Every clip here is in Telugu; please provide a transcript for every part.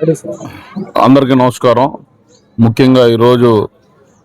అందరికీ నమస్కారం. ముఖ్యంగా ఈరోజు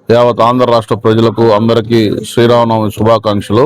యావత్ ఆంధ్ర రాష్ట్ర ప్రజలకు అందరికీ శ్రీరామనవమి శుభాకాంక్షలు.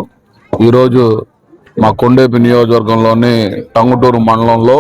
ఈరోజు మా కొండేపి నియోజకవర్గంలోని టంగుటూరు మండలంలో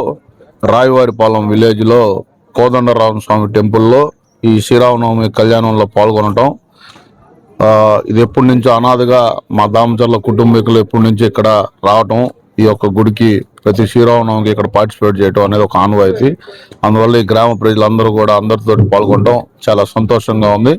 రాయవారిపాలెం విలేజ్లో కోదండరామ స్వామి టెంపుల్లో ఈ శ్రీరామనవమి కళ్యాణంలో పాల్గొనటం ఇది ఎప్పటి నుంచో అనాదిగా మా దామచర్ల కుటుంబీకులు ఎప్పటి నుంచి ఇక్కడ రావటం, ఈ యొక్క గుడికి ప్రతి శ్రీరామనవమికి ఇక్కడ పార్టిసిపేట్ చేయడం అనేది ఒక ఆనవాయితీ. అందువల్ల ఈ గ్రామ ప్రజలందరూ కూడా అందరితో పాల్గొనడం చాలా సంతోషంగా ఉంది.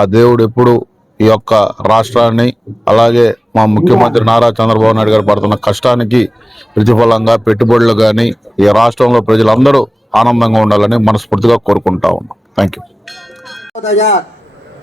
ఆ దేవుడు ఎప్పుడు ఈ యొక్క రాష్ట్రాన్ని అలాగే మా ముఖ్యమంత్రి నారా చంద్రబాబు నాయుడు గారు పడుతున్న కష్టానికి ప్రతిఫలంగా పెట్టుబడులు కానీ ఈ రాష్ట్రంలో ప్రజలందరూ ఆనందంగా ఉండాలని మనస్ఫూర్తిగా కోరుకుంటా ఉన్నాం. Thank you.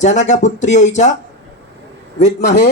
జనకపుత్ర్యై చ విద్మహే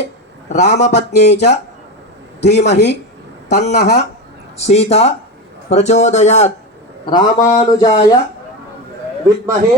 రామపత్న్యై చ ధీమహి తన్నః సీత ప్రచోదయాత్. రామానుజాయ విద్మహే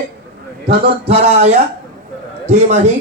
ధనుర్ధరాయ ధీమహి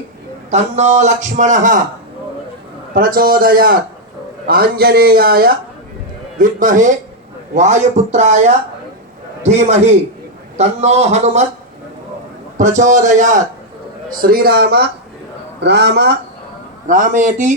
తన్నో లక్ష్మణః ప్రచోదయాత్. ఆంజనేయాయ విద్మహే వాయుపుత్రాయ ధీమహి తన్నో హనుమత్ ప్రచోదయాత్. శ్రీరామ రామ రామేతి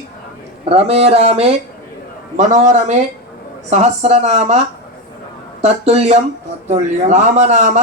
రమే రామే మనోరమే సహస్రనామ తత్తుల్యం రామనామ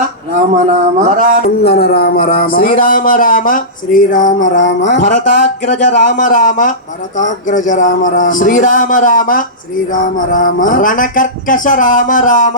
వరానందన రామ రామ శ్రీరామ రామ శ్రీరామ రామ భరతాగ్రజ రామ రామ భరతాగ్రజ రామ రామ శ్రీరామ రామ శ్రీరామ రామ రణకర్కశ రామ రామ.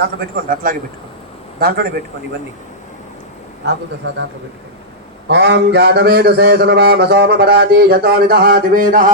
దాంట్లో పెట్టుకోండి, అట్లాగే పెట్టుకోండి, దాంట్లోనే పెట్టుకోండి. ఇవన్నీ దాంట్లో పెట్టుకోండి. ఓం జాతవేదసే సనవామ సోమపరాతి యతోనిదః దివేదః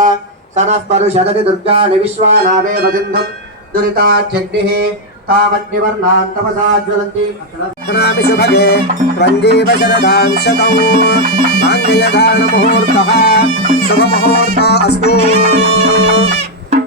సనః పరుషదతి దుర్గాని విశ్వానామే వజిందం దురితాగ్నిః తావగ్నివర్ణాన్ తపసా జ్వలంతి. అక్షరామి శుభగే త్వంజీవ శరదాం శతం మాంగళ్యధారణ ముహూర్తః శుభముహూర్త అస్తు.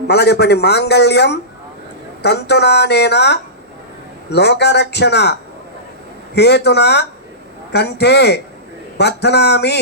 మళ్ళా చెప్పండి. మాంగళ్యం తంతునానేన లోకరక్షణ హేతున కంఠే బధ్నామి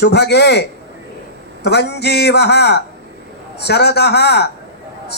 శుభగే త్వంజీవ శరదః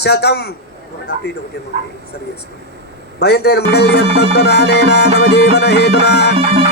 శతం. భయంత్రేణ మంగళ్యం తంతునానేన తవ జీవన హేతునా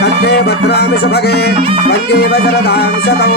కంఠే బధ్నామి శుభగే త్వంజీవ శరదాం శతం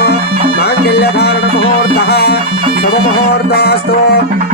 మాంగళ్యధారణ ముహూర్తః శుభముహూర్తోస్తు.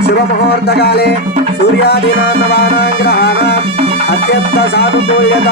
శుభముహూర్తకాలే సూర్యాదీనాం నవానాం గ్రహాణాం అత్యంత సానుకూల్యత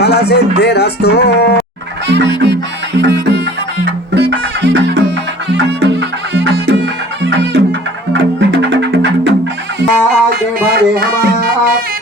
ఫలసిద్ధిరస్తు.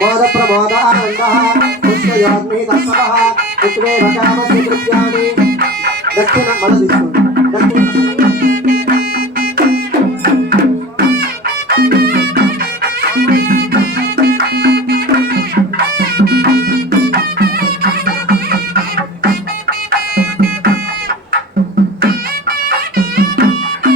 బోధ ప్రబోధ ఆనందః పుష్పయోర్మి తస్సవః పుష్పే రకామసి కృత్యాని. దక్షిణ మన తీసుకోండి.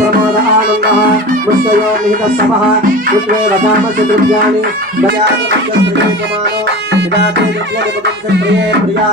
ప్రమోద ఆనందః పుష్పయో నిహిత సమః పుష్పే రకామసి ద్రవ్యాణి దయాత్మజస్త్రేకమానో విదాతే ద్రవ్యనిపతంస ప్రియే ప్రియా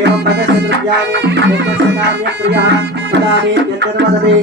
ఏవం భగస్య ద్రవ్యాణి యజ్ఞస్య కార్యం ప్రియః తదామి యజ్ఞవదతి.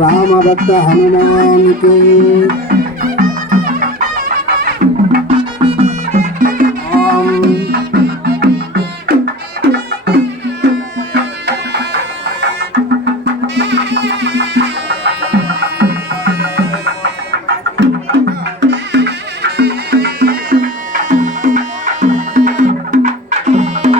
రామభక్త హనుమానికి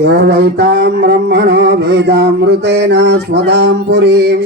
यो वैतां ब्रह्मणो वेदामृतेन स्वदां पुरीं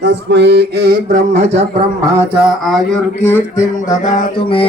तस्मै ब्रह्म च ब्रह्मा च आयुर्कीर्तिं ददातु मे.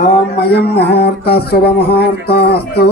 ॐ अयं मुहूर्तः शुभमुहूर्तोऽस्तु.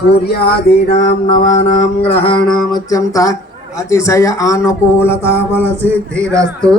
सूर्यादीनां नवानां ग्रहाणामत्यन्त अतिशय अनुकूलता फलसिद्धिरस्तु.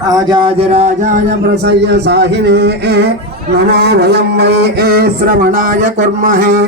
राजाय प्रसय्य साहिने नमो वयं वै श्रवणाय कुर्महे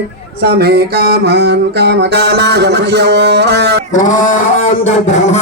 समे कामान् कामकामागमयो ॐ तद्ब्रह्म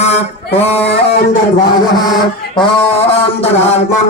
ॐ तद्वागः ॐ तदात्मा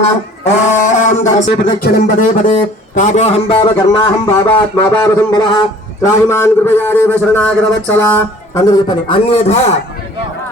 ॐ तस्य प्रदक्षिणं पदे पदे पापोऽहं पापकर्माहं पापात्मा पापसम्भवः त्राहिमान् कृपया देव शरणागतवत्सला అందరూ చెప్పండి అన్యథా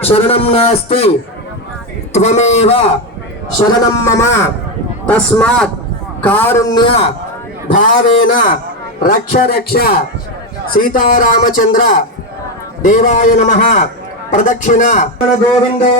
శరణం నాస్తి త్వమేవ శరణం మమ తస్మాత్ కారుణ్య భావేన రక్ష రక్ష సీతారామచంద్ర దేవాయ నమః ప్రదక్షిణ గోవిందో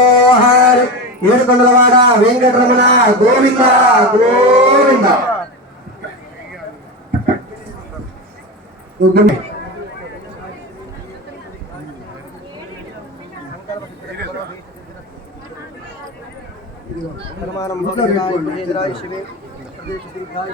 హరి ఏడుకొండలవాడ వెంకటరమణ గోవింద గోవింద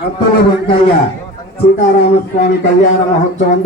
అప్పల వెంకయ్య సీతారామస్వామి కళ్యాణ మహోత్సవం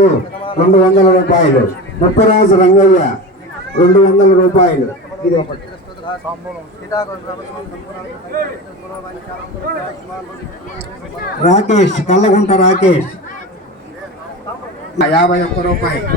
200 రూపాయలు. ముప్పరాజు రంగయ్య 200 రూపాయలు. ఇది ఒకటి. రాకేష్ కల్లగుంట రాకేష్ 51 రూపాయలు.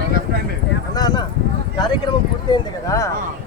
కార్యక్రమం పూర్తయింది కదా,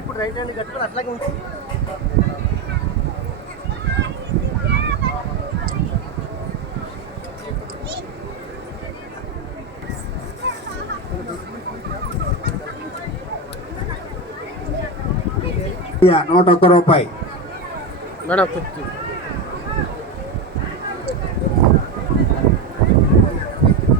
ఇప్పుడు రైట్ హ్యాండ్ కట్టుకొని అట్లాగే ఉంటుంది. యా 101 రూపాయి. మేడం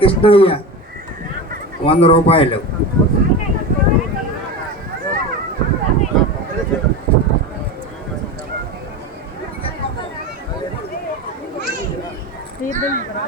కృష్ణయ్య 100 రూపాయలు.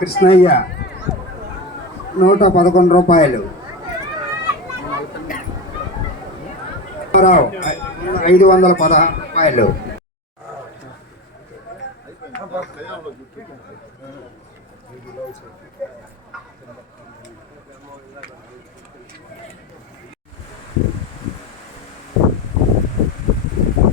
కృష్ణయ్య 111 రూపాయలు. 516 రూపాయలు.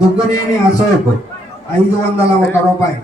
దుగ్గనేని అశోక్ 501 రూపాయలు.